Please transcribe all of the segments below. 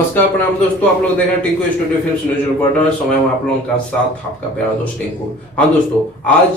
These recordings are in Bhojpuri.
नमस्कार प्रणाम दोस्तों, आप लोग देख रहे हैं Tinku studio films news reporter. समय में आप लोगों का साथ आपका प्यारा दोस्त टिंकू। हाँ दोस्तों, आज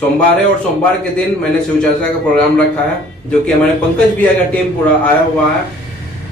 सोमवार है और सोमवार के दिन मैंने शिव चर्चा का प्रोग्राम रखा है, जो कि हमारे पंकज भैया का टीम पूरा आया हुआ है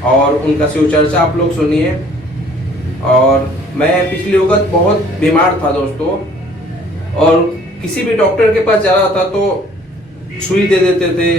और उनका शिव चर्चा आप लोग सुनिए। और मैं पिछली वक्त बहुत बीमार था दोस्तों, और किसी भी डॉक्टर के पास जा रहा था तो सुई दे देते थे।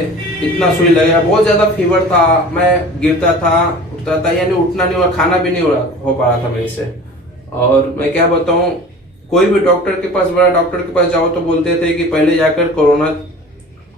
इतना सुई लगा, बहुत ज्यादा फीवर था, मैं गिरता था, उठता था, यानी उठना नहीं हुआ, खाना भी नहीं हो पा रहा था मेरे से। और मैं क्या बताऊं, कोई भी डॉक्टर के पास, बड़ा डॉक्टर के पास जाओ तो बोलते थे कि पहले जाकर कोरोना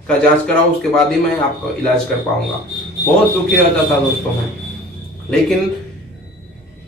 का जांच कराओ, उसके बाद ही मैं आपका इलाज कर पाऊंगा। बहुत दुखी रहता था दोस्तों मैं, लेकिन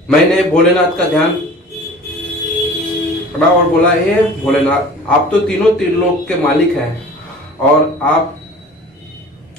मैंने भोलेनाथ का ध्यान पड़ा और बोला, हे भोलेनाथ, आप तो तीनों त्रिलोक के मालिक हैं और आप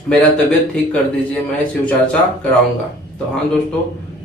मेरा तबीयत ठीक कर दीजिए, मैं शिव चर्चा कराऊंगा। तो हाँ दोस्तों,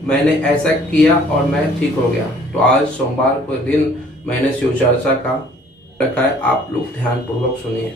मैंने ऐसा किया और मैं ठीक हो गया। तो आज सोमवार को दिन मैंने शिव चर्चा का रखा है, आप लोग ध्यान पूर्वक सुनिए।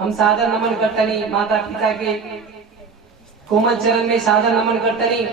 हम सादर नमन करतनी माता पिता के कोमल चरण में सादर नमन करतनी।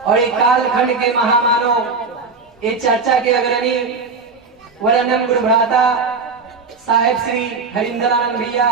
और एक कालखंड के महामानव, एक चर्चा के अग्रणी वरनम गुरु भ्राता साहेब श्री हरिंदरानंद भैया,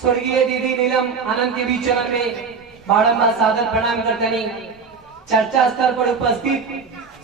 स्वर्गीय दीदी नीलम आनंद के भी चरण में बारंबार सादर प्रणाम करतनी। चर्चा स्तर पर उपस्थित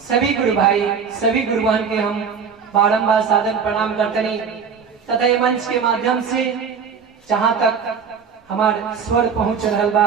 सभी गुरु भाई, सभी गुरु बहन के हम बारंबार सादर प्रणाम करतनी। तथा मंच के माध्यम से जहाँ तक हमारे स्वर पहुंच रहा बा,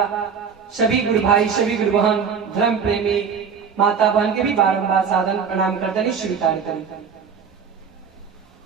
सभी गुरु भाई, सभी गुरु बहन, धर्म प्रेमी माता बहन के भी बारंबार साधन प्रणाम करते स्वीकार करें।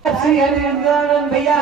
श्री हरिंद्रानंद भैया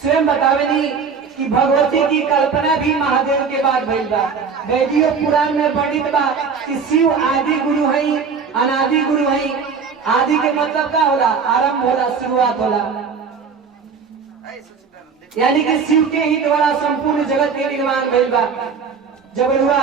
स्वयं बतावेनी कि भगवती की कल्पना भी महादेव के बाद भइल बा। वेदियों पुराण में वर्णित बा कि शिव आदि गुरु हैं, अनादि गुरु हैं। आदि के मतलब का होला? आरंभ होला, शुरुआत होला, यानी कि शिव के ही द्वारा संपूर्ण जगत के निर्माण भइल बा। जब हुआ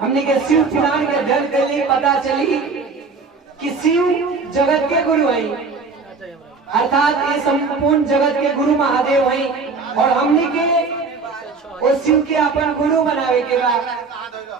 हमने के शिव पुराण के अध्ययन कर ली, पता चली कि शिव जगत के गुरु हैं, अर्थात ये संपूर्ण जगत के गुरु महादेव हैं। और हमने के वो शिव के अपन गुरु बनावे के बा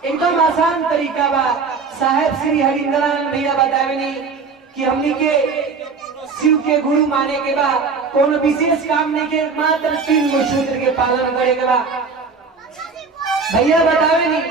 एकदम आसान तरीका बा। साहेब श्री हरिंदरानंद भैया बतावे नहीं कि हमने के शिव के गुरु माने के बा कोनो विशेष काम नहीं के, मात्र 3 सूत्र के पालन करे के बा। भैया बतावे नहीं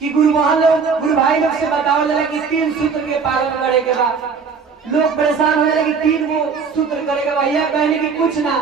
कि गुरु महान लोग, गुरु भाई लोग से बताओ लगा कि 3 सूत्र के पालन करे के बा। लोग परेशान हो जाए कि 3 वो सूत्र करे के। भैया कहने की कुछ ना,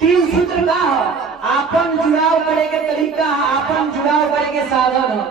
3 सूत्र का है आपन जुड़ाव करे के तरीका, आपन जुड़ाव करे के साधन है।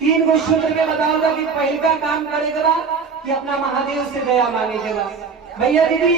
3 गो सूत्र के बताओगा कि पहले का काम करे के बा कि अपना महादेव से दया मांगे के बा। भैया दीदी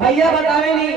भैया बतावे नहीं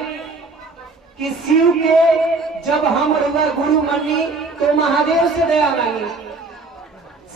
कि शिव के जब हम गुरु मनी तो महादेव से दया मांगी।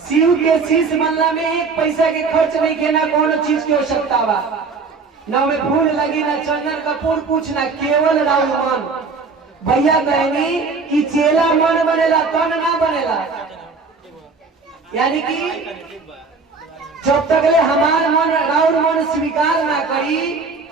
शिव के शीश बनला में 1 पैसा के खर्च नहीं के, ना कोनो चीज की आवश्यकता बा, ना में फूल लगी, ना चंदन कपूर, कुछ ना, केवल राम मन। भैया कहनी कि चेला मन बनेला, तन ना बनेला। यानी कि जब तक ले हमार मन, राउर मन स्वीकार ना करी,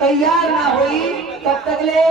तैयार ना होई, तब तक ले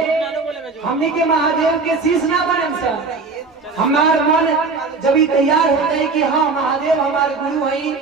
हमने के महादेव के शीश ना बने सर। हमार मन जब ही तैयार होता है कि हाँ महादेव हमारे गुरु हैं,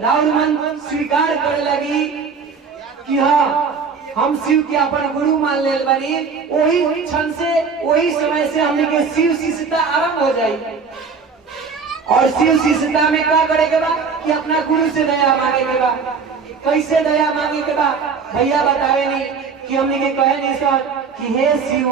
राउर मन स्वीकार कर लगी कि हाँ हम शिव के अपन गुरु मान ले बनी, वही क्षण से, वही समय से हमने के शिव शिष्यता आरंभ हो जाए। और शिव शिष्यता में क्या करे के बा कि अपना गुरु से दया मांगे के बा। कैसे दया मांगे के बा भैया बतावे नहीं कि हमने के कहे नहीं सर कि हे शिव,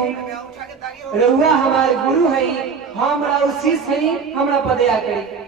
रउआ हमारे गुरु है, हमरा शिष्य है, हमरा पर दया करे।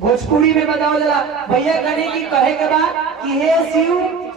भोजपुरी में बताओ जरा भैया कहने की कहे के बा कि हे शिव,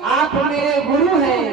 आप मेरे गुरु हैं,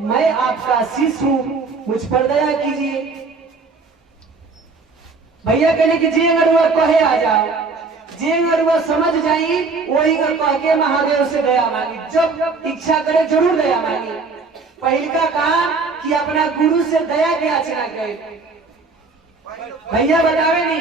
मैं आपका शिष्य हूँ, मुझ पर दया कीजिए। भैया कहने की जे अगर वह कहे आ जाओ, जे अगर वह समझ जाई, वही कह के महादेव से दया मांगी। जब इच्छा करे जरूर दया मांगी। पहले का काम कि अपना गुरु से दया की याचना करे। भैया बतावे नहीं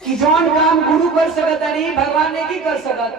कि जौन काम गुरु कर सकता नहीं, भगवान ने की कर सकत।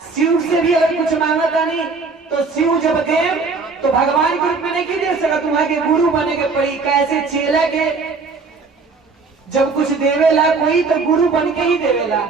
शिव से भी अगर कुछ मांगता नहीं तो शिव जब दे तो भगवान के रूप में नहीं दे सका, तुम्हारे गुरु बने के पड़ी। कैसे चेला के जब कुछ देवेला कोई तो गुरु बन के ही देवेला।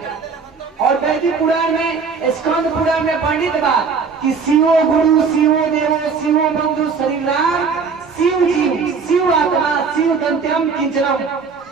और वैदिक पुराण में, स्कंद पुराण में पंडित बा कि शिवो गुरु शिवो देवो शिवो बंधु शरीराम शिव जीव शिव आत्मा शिव दंत्यम किंचनम।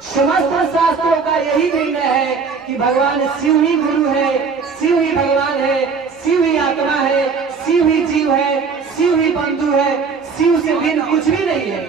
समस्त शास्त्रों का यही निर्णय है कि भगवान शिव ही गुरु है, शिव ही भगवान है, शिव ही आत्मा है, शिव ही जीव है, शिव ही बंधु है, शिव से भिन्न कुछ भी नहीं है।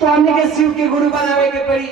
तो हमने के शिव के गुरु बनावे के पड़ी।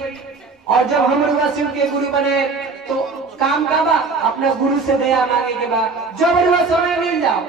और जब हम लोग शिव के गुरु बने तो काम का बा अपने गुरु से दया मांगे के बाद जब रुआ समय मिल जाओ।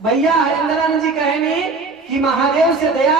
भैया हरिंद्रानंद जी कहेंगे कि महादेव से दया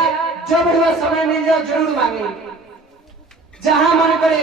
जब रुआ समय मिल जाओ जरूर मांगे, जहां मन करे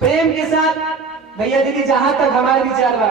प्रेम के साथ। भैया दीदी जहां तक हमारे विचार बा,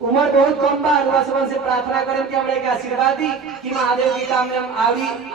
उम्र बहुत कम बा, रुआ समझ से प्रार्थना करें कि हमारे आशीर्वाद दी कि महादेव के काम में हम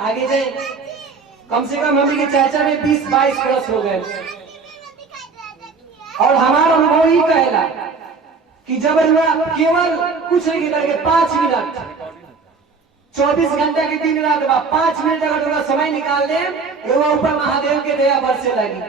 आगे जाए। कम से कम हमारे चाचा में 20-22 वर्ष हो गए और हमारा अनुभव ही कहेला कि जब केवल कुछ नहीं करके 5 मिनट 24 घंटा के दिन रात बा 5 मिनट अगर समय निकाल दे तो ऊपर महादेव के दया बरसे लगी।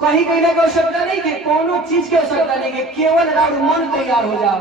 कहीं कहने की आवश्यकता नहीं कि कोनो चीज की आवश्यकता नहीं कि केवल मन तैयार हो जाओ।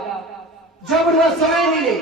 जब समय मिले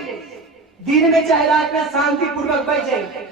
दिन में चाहे रात में शांति पूर्वक बैठ जाए,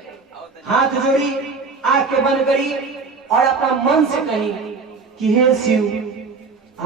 हाथ जोड़ी आंख के बंद करी और अपना मन से कही कि हे शिव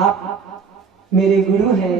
आप मेरे गुरु हैं,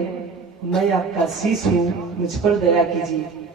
मैं आपका शिष्य हूँ, मुझ पर दया कीजिए।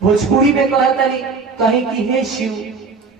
भोजपुरी में कहता नहीं कहीं कि हे शिव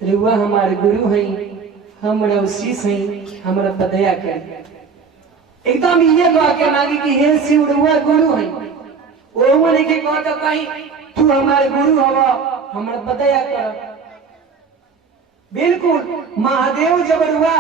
रुआ हमारे गुरु हैं, हमारा शिष्य हैं, हमारा पर दया कर। एकदम ये कह के मांगी कि हे शिव रुआ गुरु हैं, वो मैंने के कहता कहीं तू हमारे गुरु हवा, हमारा पर दया कर। बिल्कुल महादेव जब रुआ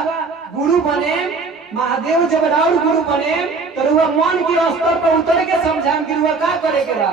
गुरु बने, महादेव जब राउर गुरु बने तो रुआ मन के स्तर पर उतर के समझाम कि रुआ का करे के बा।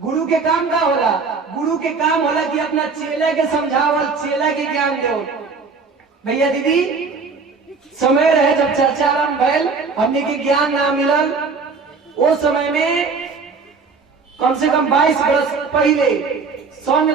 गुरु के काम का होला? गुरु के काम होला कि अपना चेला के समझावल, चेला के ज्ञान दो। भैया दीदी समय रहे जब चर्चा आरंभ भइल, हमने के ज्ञान ना मिलल। वो समय में कम से कम 22 वर्ष पहले सन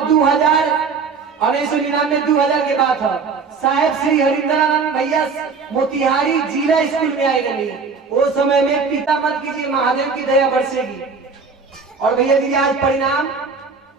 1999-2000 के बात है, साहेब श्री हरिंद्रानंद भैया मोतिहारी जिला स्कूल में आए रही। वो समय में पिता मत कीजिए, महादेव की दया बरसेगी। और भैया दीदी आज परिणाम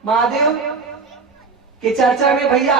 महादेव के चर्चा में भैया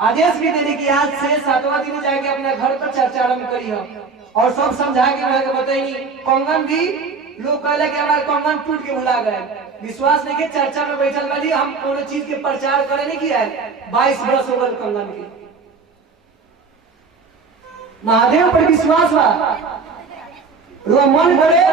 आदेश भी दे दी कि आज से 7वां दिन जाके अपने घर पर चर्चा आरंभ करी हो और सब समझा के बताई। कंगन भी लोग कहले कि हमारे कंगन टूट के भुला गए, विश्वास नहीं के चर्चा में बैठल वाली हम कोनो चीज के प्रचार करे नहीं किया है। 22 वर्ष हो गए कंगन के। महादेव पर विश्वास बा, रुआ मन करे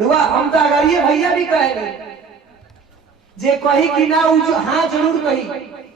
रुआ हम तो अगर ये भैया भी कहे जे कही कि ना हाँ जरूर कही।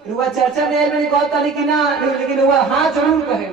रुआ चर्चा में कहता नहीं कि ना, लेकिन रुआ हाँ जरूर कहे।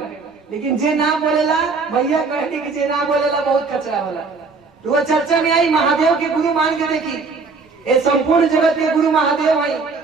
लेकिन जे ना बोलेला भैया कहने कि जे ना बोलेला बहुत कचरा होला। रुआ चर्चा में आई महादेव के गुरु मान के देखी, ये संपूर्ण जगत के गुरु महादेव है।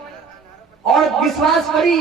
और विश्वास करी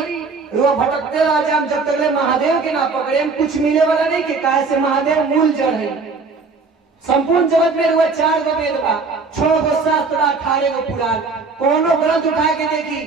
रुआ भटकते रह जाम जब तक महादेव के ना पकड़े कुछ मिले वाला नहीं के काहे से महादेव मूल जड़ है। संपूर्ण जगत में रुआ 4 गो वेद बा, 6 गो शास्त्र बा, 18 गो पुराण। कोनो ग्रंथ उठा के देखी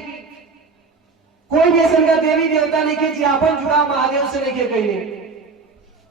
कोई भी ऐसा का देवी देवता नहीं के जी अपन जुड़ा महादेव से नहीं के कहले।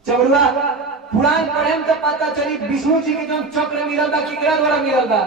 जब रुआ पुराण पढ़े तो पता चली विष्णु जी के जो चक्र मिलल बा केकरा द्वारा मिलल बा।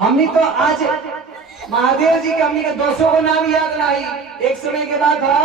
हमनी तो आज महादेव जी के हमनी के 200 को नाम याद नहीं। एक समय के बाद था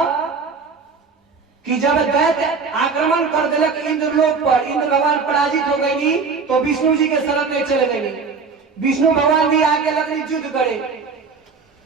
कि जब दैत्य आक्रमण कर दिलक इंद्रलोक पर, इंद्र भगवान पराजित हो गई तो विष्णु जी के शरण में चले गए। विष्णु भगवान भी आके लगनी युद्ध करे।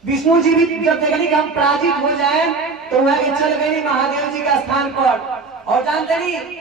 विष्णु जी भी जब देखली कि हम पराजित हो जाए तो वहां के चल गई महादेव जी के स्थान पर। और जानते नहीं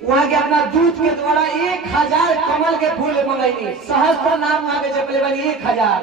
वहां के अपना दूत के द्वारा 1000 कमल के फूल मंगाई, सहस्त्र नाम वहां के जपले बनी 1000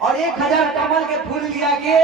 और 1000 कमल के फूल लिया के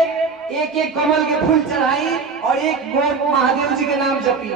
एक कमल के फूल चढ़ाई और एक गोर महादेव जी के नाम जपी।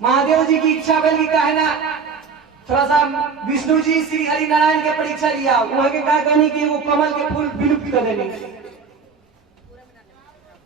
महादेव जी की इच्छा बल्कि कहे ना थोड़ा सा विष्णु जी श्री हरि नारायण के परीक्षा लिया, वहां के कहा कहनी कि वो कमल के फूल विलुप्त कर देने।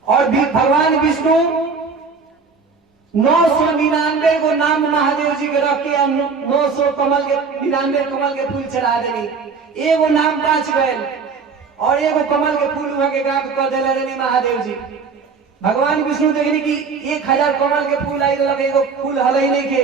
और भगवान विष्णु 999 को नाम महादेव जी के रख के 900 कमल के 99 कमल के फूल चढ़ा देनी, एगो नाम बाच गए और एगो कमल के फूल वहां के गायब कर देले रहनी महादेव जी। भगवान विष्णु देखनी कि 1000 कमल के फूल आई लग, एगो फूल हलई नहीं के,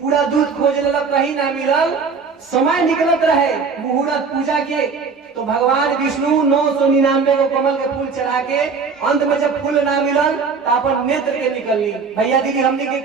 पूरा दूध खोज लग, कहीं ना मिलल। समय निकलत रहे मुहूर्त पूजा के, तो भगवान विष्णु 999 को कमल के फूल चढ़ा के अंत में जब फूल ना मिलल तो अपन नेत्र के निकलनी। भैया दीदी हमने के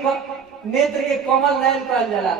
नेत्र के कमल नयन कहल जाला,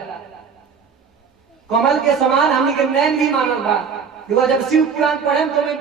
कमल के समान हमने के नयन भी मानल बा। जब शिव पुराण पढ़े तो में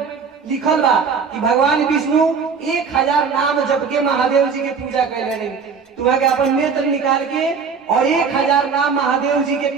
लिखल बा कि भगवान विष्णु 1000 नाम जप के महादेव जी के पूजा कैले रहे, तुम्हारे अपन नेत्र निकाल के और 1000 नाम महादेव जी के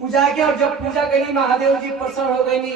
पूजा के, और जब पूजा करी महादेव जी प्रसन्न हो गई।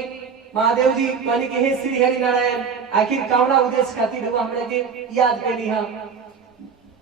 महादेव जी कहनी कि हे श्री हरि नारायण, आखिर कौना उद्देश्य खातिर हुआ हमरा के याद करनी है।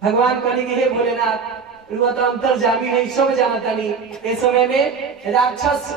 भगवान कहनी कि हे भोलेनाथ, रुआ तो अंतर्जामी है, सब जानता नहीं। इस समय में राक्षस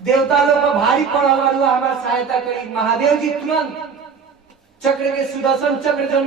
देवता लोग को भारी पड़ल, हमारा सहायता करी। महादेव जी तुरंत चक्र के सुदर्शन चक्र जो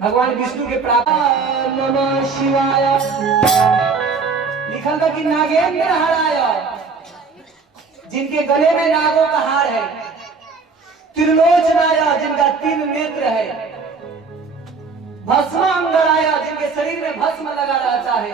भगवान विष्णु के प्राप्त। नमः शिवाय लिखल बा कि नागेंद्र हराय, जिनके गले में नागों का हार है। त्रिलोचनाय, जिनका 3 नेत्र है। भस्मांगराय, जिनके शरीर में भस्म लगा रहता है।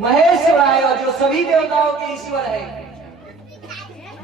महेश्वराय, जो सभी देवताओं के ईश्वर है।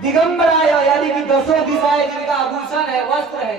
दिगंबराय, यानी कि 10 दिशाएं, जिनका आभूषण है, वस्त्र है।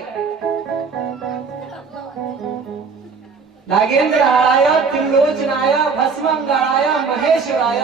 नागेंद्र हराय, त्रिलोचनाय, भस्मांगराय, महेश्वराय,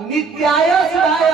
नित्याय शुद्धाय,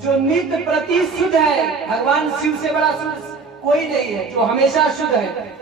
जो नित्य प्रति शुद्ध है। भगवान शिव से बड़ा शुद्ध कोई नहीं है, जो हमेशा शुद्ध है।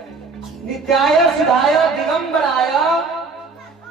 नित्याय शुद्धाय, दिगंबराय,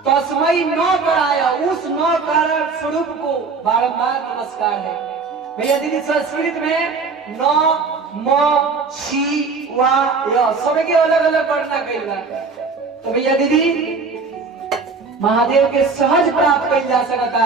तस्मै नौकराय, उस नौकर स्वरूप को बारंबार नमस्कार है। भैया दीदी संस्कृत में नौ म शी वा य सबके अलग अलग पढ़ना कइल बा। तो भैया दीदी महादेव के सहज प्राप्त कर जा सकता,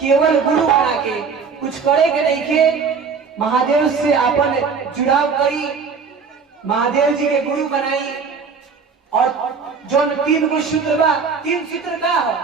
केवल गुरु बना के कुछ करे के नहीं के महादेव से अपन जुड़ाव करी, महादेव जी के गुरु बनाई। और जो 3 गो सूत्र बा, 3 सूत्र का हो,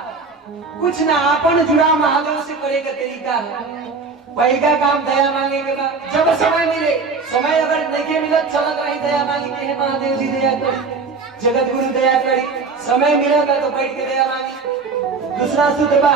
कुछ ना अपन जुड़ाव महादेव से करे का तरीका है। पहला काम दया मांगे के बाद, जब समय मिले, समय अगर नहीं मिलत चलत रही दया मांगे के महादेव जी दया करी, जगत गुरु दया करी। समय मिलेगा तो बैठ के दया मांगी। दूसरा सूत्र बा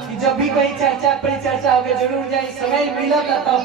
कि जब भी कहीं चर्चा परिचर्चा होके जरूर जाए, समय मिलेगा तब।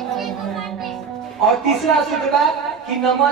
और तीसरा सूत्र बा कि नमः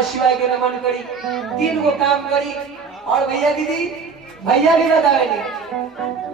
शिवाय के नमन करी। 3 गो काम करी। और भैया दीदी भैया भी बतावेंगे,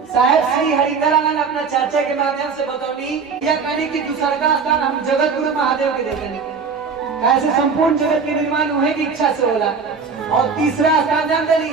साहेब श्री हरिंदरानंद अपना चर्चा के माध्यम से बतौनी, यह कहने की दूसरा का स्थान हम जगत गुरु महादेव के देते हैं। कैसे संपूर्ण जगत के निर्माण उन्हें की इच्छा से होला। और तीसरा स्थान जान दली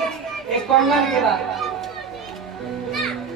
एक कंगन के बाद,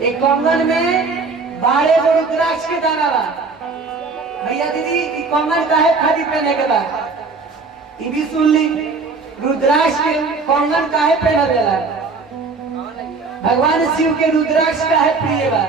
एक कंगन में 12 गो रुद्राक्ष के दाना बा। भैया दीदी की कंगन काहे खादी पहने के बाद ये भी सुन ली, रुद्राक्ष के कंगन काहे पहना जाला। भगवान शिव के रुद्राक्ष काहे प्रिय बा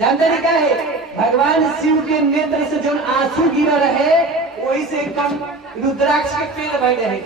जानते का है। भगवान शिव के नेत्र से जो आंसू गिरा रहे, वही से कम रुद्राक्ष के पेड़ बह रहे।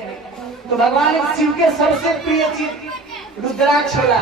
तो भगवान शिव के सबसे प्रिय चीज रुद्राक्ष होला।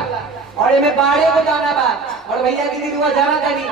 और इनमें 12 को दाना बा। और भैया दीदी रुआ जाना जानी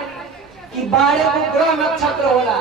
कि 12 को ग्रह नक्षत्र होला।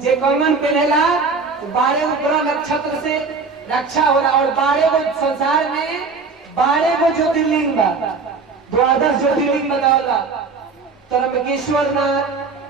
जे कंगन पहनेला तो 12 को ग्रह नक्षत्र से रक्षा होला। और 12 को संसार में 12 को ज्योतिर्लिंग बा, 12 ज्योतिर्लिंग बतावला। त्र्यंबकेश्वर नाथ,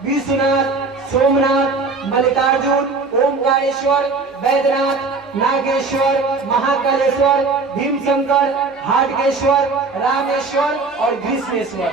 विश्वनाथ, सोमनाथ, मल्लिकार्जुन, ओमकारेश्वर, वैद्यनाथ, नागेश्वर, महाकालेश्वर, भीमशंकर, हाटकेश्वर, रामेश्वर और ग्रीष्मेश्वर।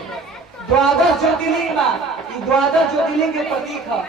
12 ज्योतिर्लिंग बा। ये 12 ज्योतिर्लिंग के प्रतीक है।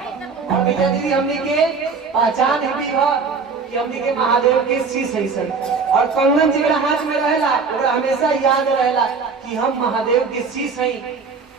और भैया दीदी हमने के पहचान भी है कि हमने के महादेव के शीश है सर। और कंगन जिगरा हाथ में रहेला, और हमेशा याद रहेला कि हम महादेव के शीश हैं।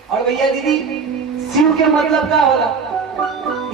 और भैया दीदी शिव के मतलब क्या होला,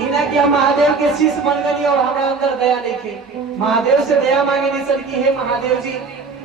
इना कि हम महादेव के शीश बन गई और हमारा अंदर दया नहीं थे। महादेव से दया मांगे नहीं सर कि हे महादेव जी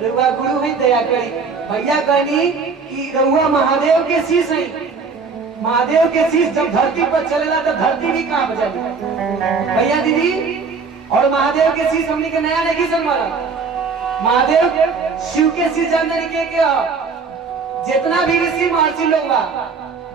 रउआ गुरु ही दया करी। भैया कहनी कि रउआ महादेव के शीश है। महादेव के शीश जब धरती पर चलेला तो धरती भी कांप जाती। भैया दीदी और महादेव के शीश हमने के नया नहीं संभाला। महादेव शिव के शीश जानने के क्या जितना भी ऋषि महर्षि लोग बा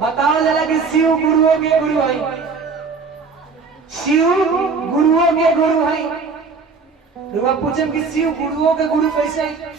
बताओ जरा कि शिव गुरुओं के गुरु है, शिव गुरुओं के गुरु है। लोग पूछे कि शिव गुरुओं के गुरु कैसे है?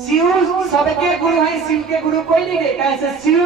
शिव सबके गुरु है, शिव के गुरु कोई नहीं है। कैसे? शिव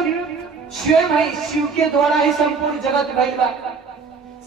स्वयं है, शिव के द्वारा ही संपूर्ण जगत भइल बा।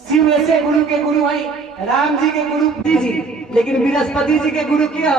शिव ऐसे गुरु के गुरु है। राम जी के गुरु जी, लेकिन बृहस्पति जी के गुरु क्या?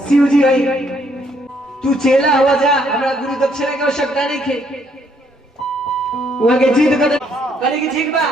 शिव जी है। तू चेला हुआ जा, हमारा गुरु दक्षिणा की आवश्यकता नहीं थे। वहां के जीत कर करे कि ठीक बा,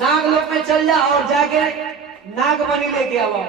नाग लोक में चल जा और जाके नाग बनी लेके आओ।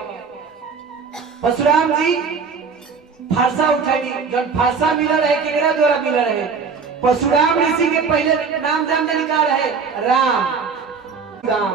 परशुराम जी फारसा उठाई, जब फारसा मिला रहे केकरा द्वारा मिला रहे? परशुराम ऋषि के पहले नाम जान निकाल रहे राम। राम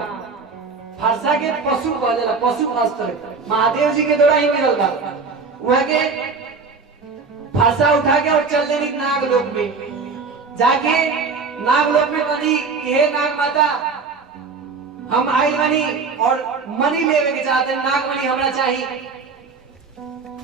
फारसा के पशु कहल जाला, पशु अस्त्र महादेव जी के द्वारा ही मिलल बा। वहां के फारसा उठा के और चल देनी नाग लोक में। जाके नाग लोक में बनी हे नाग माता, हम आइल बनी और मनी लेवे के चाहते, नाग मनी हमरा चाहिए।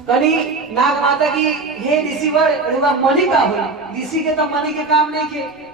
कनी नाग माता की हे ऋषिवर रुआ मनी का हो, ऋषि के तो मनी के काम नहीं के।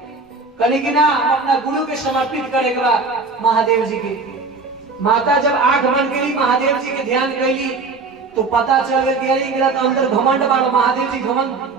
कनी कि ना हम अपना गुरु के समर्पित करेगा बा महादेव जी के। माता जब आंख बंद करी महादेव जी के ध्यान कैली तो पता चल गया कि मेरा तो अंदर घमंड बा। महादेव जी घमंड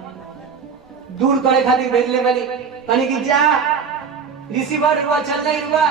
दूर करे खातिर भेजले बनी। कनी कि जा ऋषिवर रुआ चल नहीं रुआ,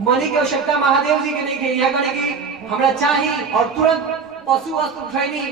मनी की आवश्यकता महादेव जी के नहीं के। यह कने कि हमरा चाहिए और तुरंत पशु वस्तु उठैनी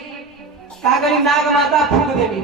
का करी नाग माता फूंक देनी।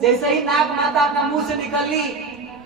जैसे ही नाग माता अपना मुंह से निकलनी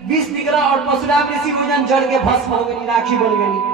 विष निकला और परशुराम ऋषि भोजन जड़ के भस्म हो गई, राखी बन गई।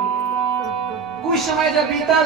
कुछ समय जब बीतल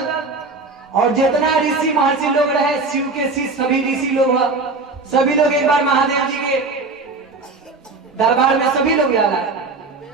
और जितना ऋषि महर्षि लोग रहे, शिव के शिष्य सभी ऋषि लोग, सभी लोग एक बार महादेव जी के दरबार में सभी लोग आला।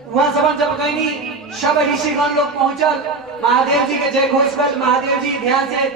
वहां सब जब कहीं सब ऋषिगण लोग पहुंचल, महादेव जी के जय घोष कर महादेव जी ध्यान से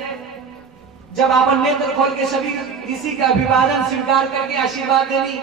जब अपन नेत्र खोल के सभी ऋषि का अभिवादन स्वीकार करके आशीर्वाद देनी।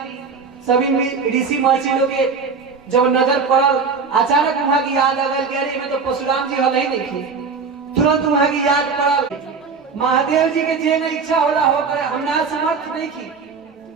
सभी ऋषि महर्षि लोग के जब नजर पड़ल, अचानक वहां की याद आ गई कि अरे मैं तो परशुराम जी हल ही नहीं थी। तुरंत वहां की याद पड़ल महादेव जी के जे इच्छा होला हो करे, हम ना समर्थ नहीं की।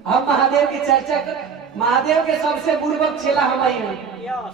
हम महादेव की चर्चा कर, महादेव के सबसे पूर्वक चेला हम ही हैं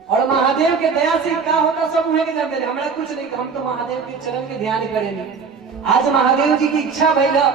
और महादेव के दया से क्या होता सब उन्हें के जानते। हमारा कुछ नहीं, हम तो महादेव के चरण के ध्यान करेंगे। आज महादेव जी की इच्छा भइला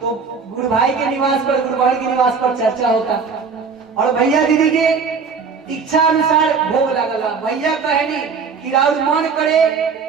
तो गुरु भाई के निवास पर, गुरु भाई के निवास पर चर्चा होता और भैया दीदी के इच्छा अनुसार भोग लगल। भैया कहनी कि राउर मन करे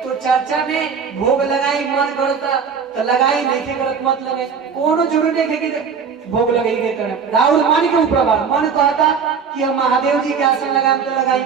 तो चर्चा में भोग लगाई, मन करता तो लगाई, नहीं के करत मत लगे। कोनो जरूरी नहीं है कि भोग लगाई के करे, राउर मन के ऊपर बा। मन कहता कि हम महादेव जी के आसन लगाएं तो लगाई,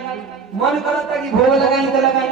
मन करता कि भोग लगाई तो लगाई।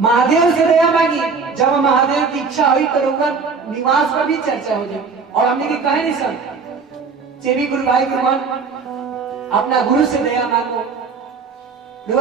महादेव से दया मांगी, जब महादेव की इच्छा हुई तो निवास पर भी चर्चा हो जाए। और हमने की कहे नहीं सन चेवी गुरु भाई गुरुमान अपना गुरु से दया मांगो।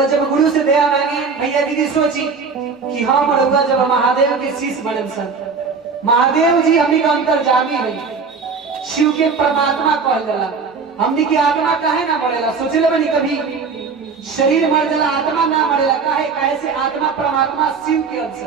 जब गुरु से दया मांगे, भैया दीदी सोची कि हम रउआ जब महादेव के शिष्य बने सन, महादेव जी हमने का अंतर्जामी है, शिव के परमात्मा कहल जाला। हमने की आत्मा काहे ना मरेला? सोचले बनी कभी शरीर मर जाला, आत्मा ना मरेला काहे? काहे से आत्मा परमात्मा शिव के अंश।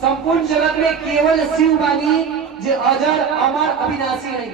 संपूर्ण जगत में केवल शिव बानी जो अजर अमर अविनाशी है।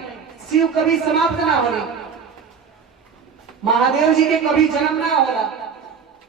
शिव कभी समाप्त ना होने, महादेव जी के कभी जन्म ना होला,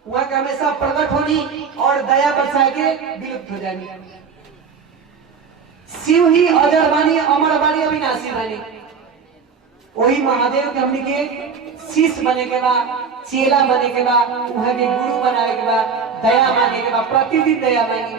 वहां के हमेशा प्रकट होनी और दया बरसा के विलुप्त हो जानी। शिव ही अजर बानी, अमर बानी, अविनाशी बानी। वही महादेव के हमने के शिष्य बने के बाद, चेला बने के बाद, वहां के गुरु बनाने के बाद, दया मांगे के बाद, प्रतिदिन दया मांगी।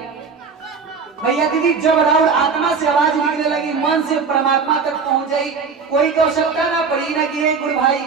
भैया दीदी जब राउर आत्मा से आवाज निकलने लगी, मन से परमात्मा तक पहुंच जाई, कोई की आवश्यकता ना पड़ी ना कि गुरु भाई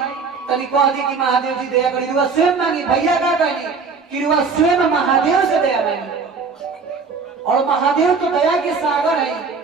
तनी कह दी कि महादेव जी दया करी। रुआ स्वयं मांगी। भैया क्या कहनी कि रुआ स्वयं महादेव से दया मांगी। और महादेव तो दया के सागर है।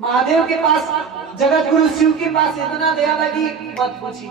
महादेव के पास, जगत गुरु शिव के पास इतना दया लगी मत पूछी।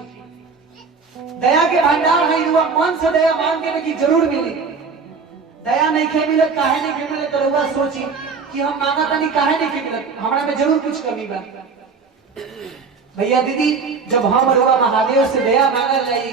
दया के भंडार है। रुआ मन से दया मांग के कि जरूर मिली। दया नहीं खे मिले, काहे नहीं खे मिले तो रुआ सोची कि हम मांगा तनी काहे नहीं खे मिले, हमरा में जरूर कुछ कमी बा। भैया दीदी जब हम रुआ महादेव से दया मांगल जाई,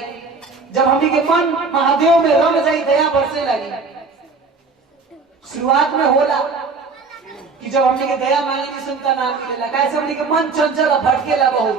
जब हमनी के मन महादेव में रम जाई, दया बरसे लगी। शुरुआत में होला कि जब हमने के दया मांगे की सुनता नाम मिलेला, कैसे हमने के मन चंचल भटकेला बहुत,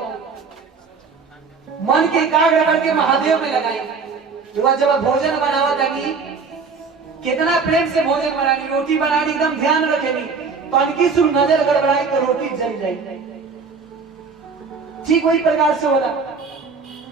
मन के एकाग्र करके महादेव में लगाई। तो जब भोजन बनावा तनी कितना प्रेम से भोजन बनानी, रोटी बनानी एकदम ध्यान रखेनी, तनकी सुर नजर गड़बड़ाई तो रोटी जल जाए। ठीक वही प्रकार से होला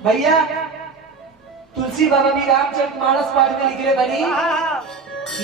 भैया। तुलसी बाबा भी रामचरितमानस पाठ में लिखे बनी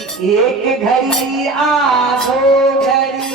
कि एक घड़ी आधो घड़ी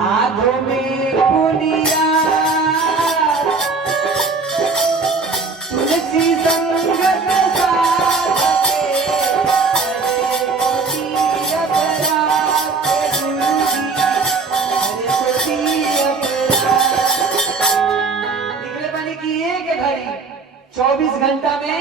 आधो में पुनिया, तुलसी संगत साधके निकले बनी कि एक घड़ी 24 घंटा में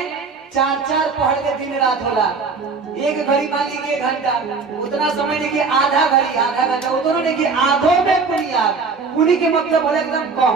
4-4 पहर के दिन रात होला। एक घड़ी मान लीजिए 1 घंटा, उतना समय देखिए आधा घड़ी आधा घंटा, उतना देखिए आधो में पुनिया। पुनि के मतलब होला एकदम कम।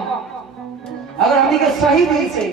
अगर हमनी के सही दिल से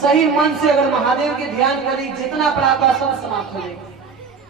सही मन से अगर महादेव के ध्यान करी, जितना प्राप्त सब समाप्त हो जाएगा।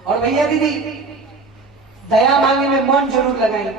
और भैया दीदी दया मांगे में मन जरूर लगाए।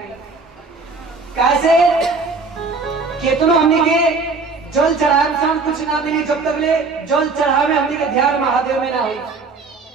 कैसे कितनो हमनी के जल चढ़ावे से कुछ ना मिली, जब तक ले जल चढ़ावे हमनी के ध्यान महादेव में ना हो।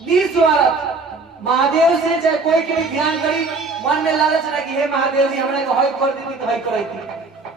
निस्वार्थ महादेव से चाहे कोई के भी ध्यान करी, मन में लालच ना कि हे महादेव जी हमरा को हई कर देती तो हई करैती।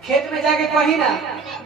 खेत में जाके कही ना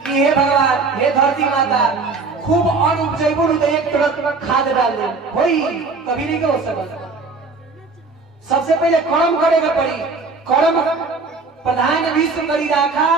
कि हे भगवान हे धरती माता खूब अन्न उपजेबो तो एक तरह खाद डाल दे, होई कभी नहीं हो सकता। सबसे पहले कर्म करेगा पड़ी, कर्म प्रधान विश्व करी राखा,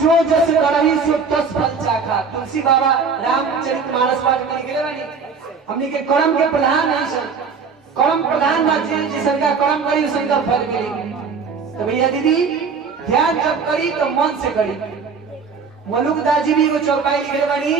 जो जस करही सो तस फल चाखा। तुलसी बाबा रामचरितमानस पाठ में लिखे बानी हमनी के कर्म के प्रधान है सन, कर्म प्रधान ना जिसन का कर्म करी उसन का फल मिली। तो भैया दीदी ध्यान जब करी तो मन से करी। मलुक दास जी भी को चौपाई लिखे बानी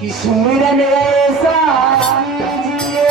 कि सुमिरन ऐसा कीजिए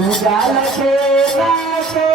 उजाल के रातो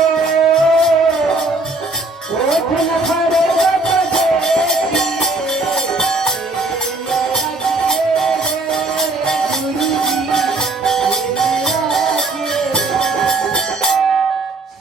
ओठ न पड़े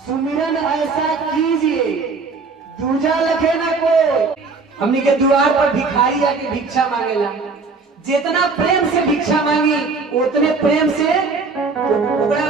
सुमिरन ऐसा कीजिए दूजा लखे ना कोई। हमनी के द्वार पर भिखारी आके भिक्षा मांगेला, जितना प्रेम से भिक्षा मांगी उतने प्रेम से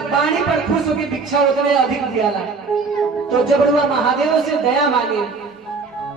वाणी पर खुश होकर भिक्षा उतने अधिक दियाला। तो जब रुआ महादेव से दया मांगे,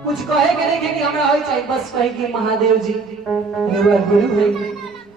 कुछ कहे के नहीं कि हमरा होई चाहिए, बस कहे कि महादेव जी रुआ गुरु है,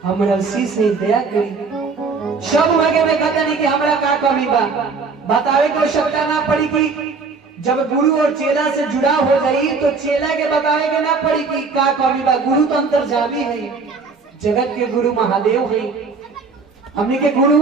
हमरा शीश नहीं दया करी। सब मांगे में कहता नहीं कि हमरा का कमी बा, बतावे को आवश्यकता ना पड़ी कि जब गुरु और चेला से जुड़ा हो जाई तो चेला के बतावे के ना पड़ी कि का कमी बा। गुरु तो अंतर्जामी है, जगत के गुरु महादेव है। हमने के गुरु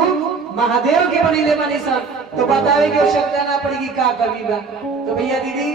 महादेव के बनीले बनी सन, तो बतावे की आवश्यकता ना पड़ेगी का कमी बा। तो भैया दीदी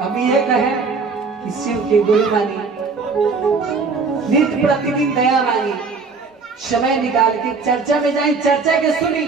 हम ये कहें कि शिव के गुरु मानी, नित्य प्रतिदिन दया मानी, समय निकाल के चर्चा में जाए, चर्चा के सुनी,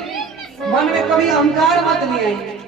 मन में कभी अहंकार मत नहीं आई,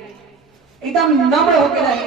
एकदम नम्र होकर रही।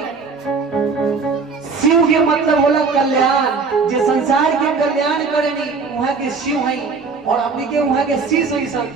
शिव के मतलब होला कल्याण, जो संसार के कल्याण करेनी वहां के शिव है और हमने के वहां के शीश है सब।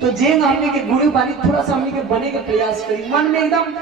तो जेन हमने के गुरु बानी थोड़ा सा हमने के बने के प्रयास करी, मन में एकदम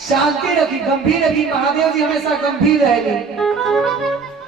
शांति रखी, गंभीर रखी। महादेव जी हमेशा गंभीर रहेगी।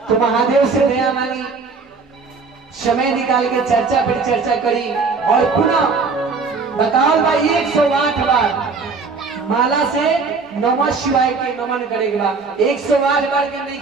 तो महादेव से दया मांगी, समय निकाल के चर्चा पर चर्चा करी और पुनः बताओ भाई 108 बार माला से नमः शिवाय के नमन करेगा। 108 बार के नहीं